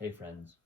Hey friends.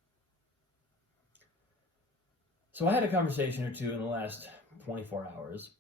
So I had a conversation or two in the last 24 hours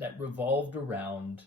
that revolved around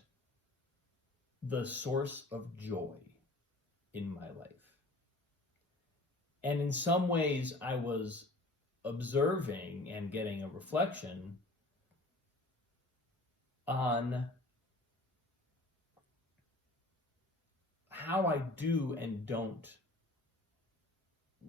the source of joy in my life. And in some ways I was observing and getting a reflection on how I do and don't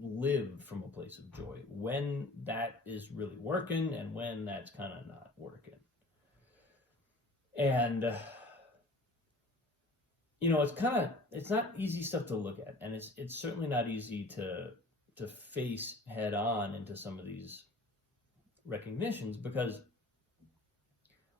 live from a place of joy, when that is really working and when that's kind of not working. And it's not easy stuff to look at, and it's certainly not easy to face head on into some of these recognitions, because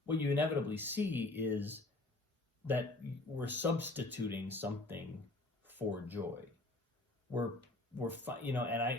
what you inevitably see is that we're substituting something for joy.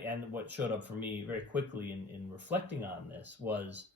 And what showed up for me very quickly in reflecting on this was,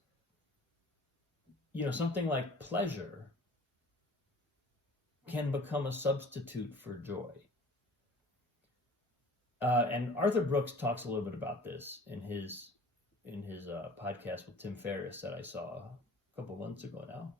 something like pleasure can become a substitute for joy. And Arthur Brooks talks a little bit about this in his podcast with Tim Ferriss that I saw a couple months ago now.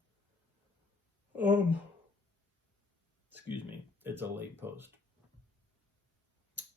Excuse me, it's a late post.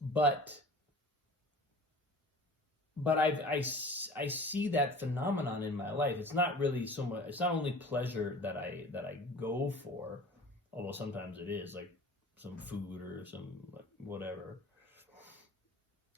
But I see that phenomenon in my life. It's not really so much. It's not only pleasure that I go for, although sometimes it is, like some food or some whatever.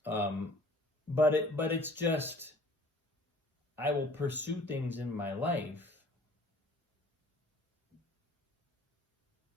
But it's just, I will pursue things in my life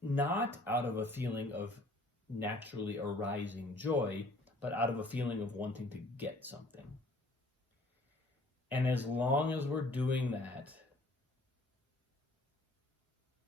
not out of a feeling of naturally arising joy, but out of a feeling of wanting to get something. And as long as we're doing that,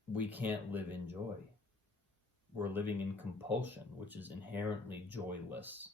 we can't live in joy. We're living in compulsion, which is inherently joyless.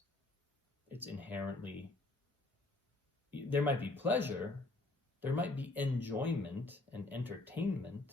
It's inherently, there might be pleasure, there might be enjoyment and entertainment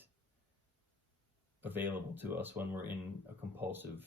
available to us when we're in a compulsive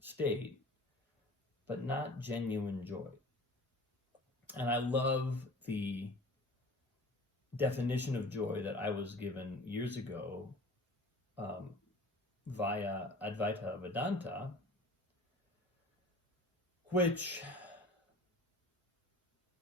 state, but not genuine joy. And I love the definition of joy that I was given years ago via Advaita Vedanta, which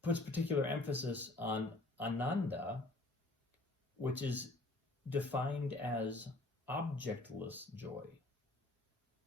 puts particular emphasis on Ananda, which is defined as objectless joy.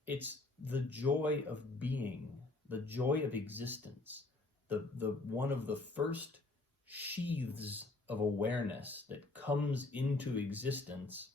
It's the joy of being, the joy of existence, the one of the first sheaths of awareness that comes into existence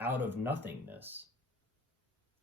out of nothingness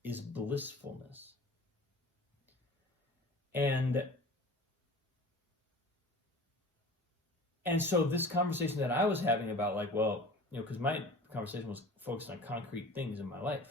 is blissfulness. And so this conversation that I was having about, like, well, because my conversation was focused on concrete things in my life,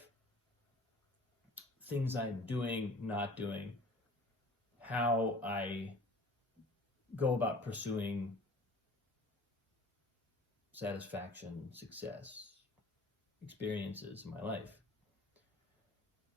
things I'm doing, not doing, how I go about pursuing satisfaction, success, experiences in my life.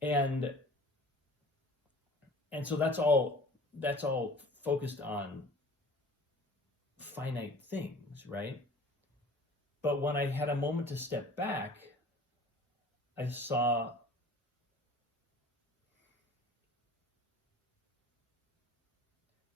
And so that's all focused on finite things, right? But when I had a moment to step back, I saw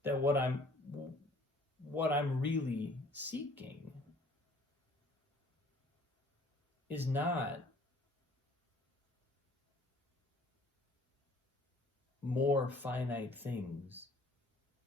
that what I'm really seeking is not more finite things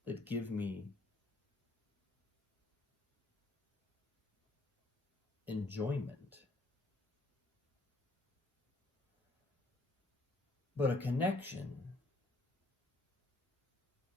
that give me enjoyment, but a connection,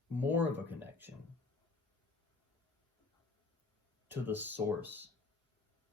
more of a connection to the source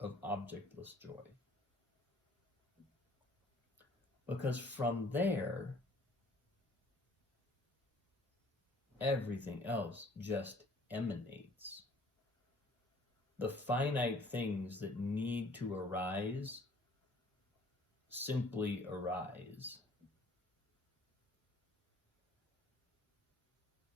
of objectless joy. Because from there, everything else just emanates. The finite things that need to arise simply arise.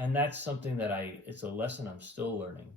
And that's something that it's a lesson I'm still learning.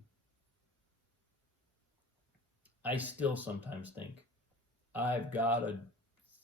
I still sometimes think, I've got to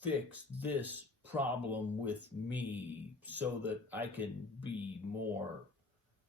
fix this problem with me so that I can be more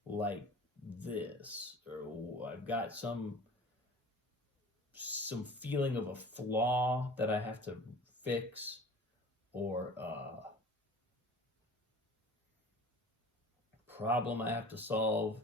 like this, or I've got some feeling of a flaw that I have to fix, or a problem I have to solve,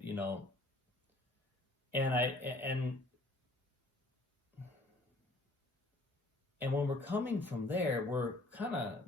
and when we're coming from there, we're kind of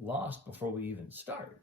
lost before we even start.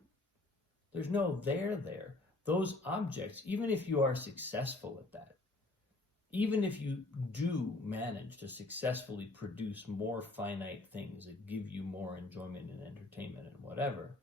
There's no there. Those objects, even if you are successful at that, even if you do manage to successfully produce more finite things that give you more enjoyment and entertainment and whatever,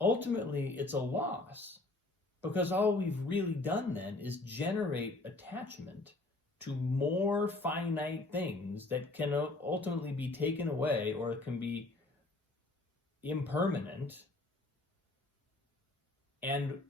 ultimately it's a loss, because all we've really done then is generate attachment to more finite things that can ultimately be taken away, or can be impermanent, and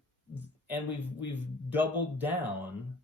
we've doubled down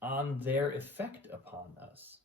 on their effect upon us,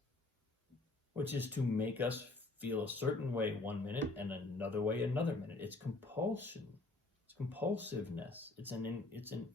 which is to make us feel a certain way 1 minute and another way another minute. It's compulsion. It's compulsiveness. It's an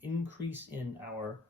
increase in our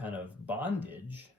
kind of bondage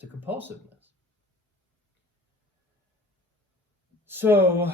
to compulsiveness. So,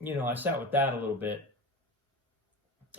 I sat with that a little bit.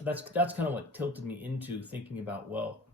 That's kind of what tilted me into thinking about, well,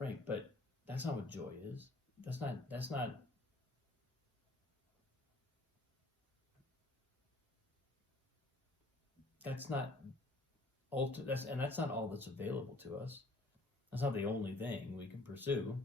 right, but that's not what joy is. That's not and that's not all that's available to us. That's not the only thing we can pursue.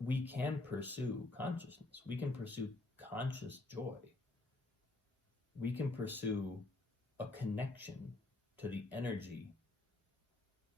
We can pursue consciousness. We can pursue conscious joy. We can pursue a connection to the energy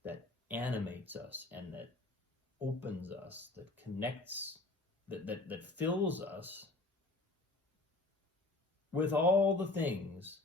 that animates us and that opens us, that connects, that fills us with all the things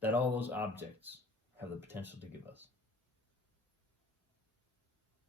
that all those objects have the potential to give us.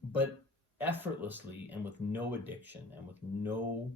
But effortlessly, and with no addiction, and with no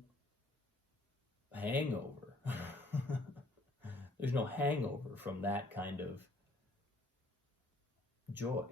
hangover. There's no hangover from that kind of joy.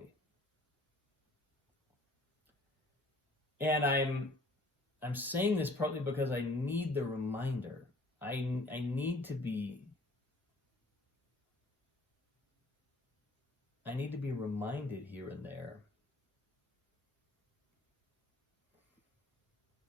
And I'm saying this partly because I need the reminder. I need to be reminded here and there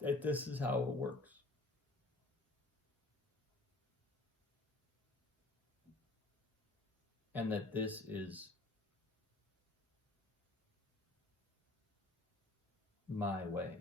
that this is how it works. And that this is my way.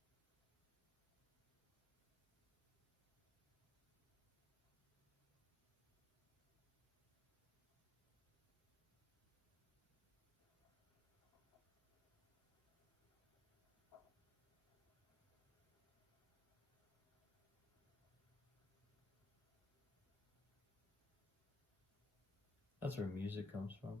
That's where music comes from.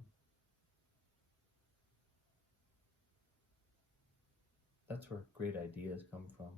That's where great ideas come from.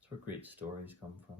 That's where great stories come from.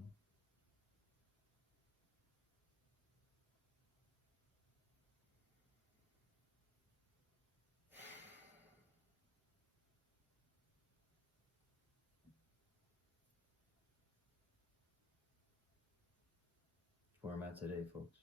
where I'm at today, folks.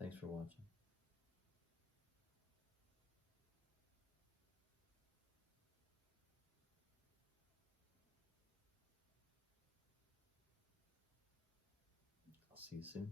Thanks for watching. I'll see you soon.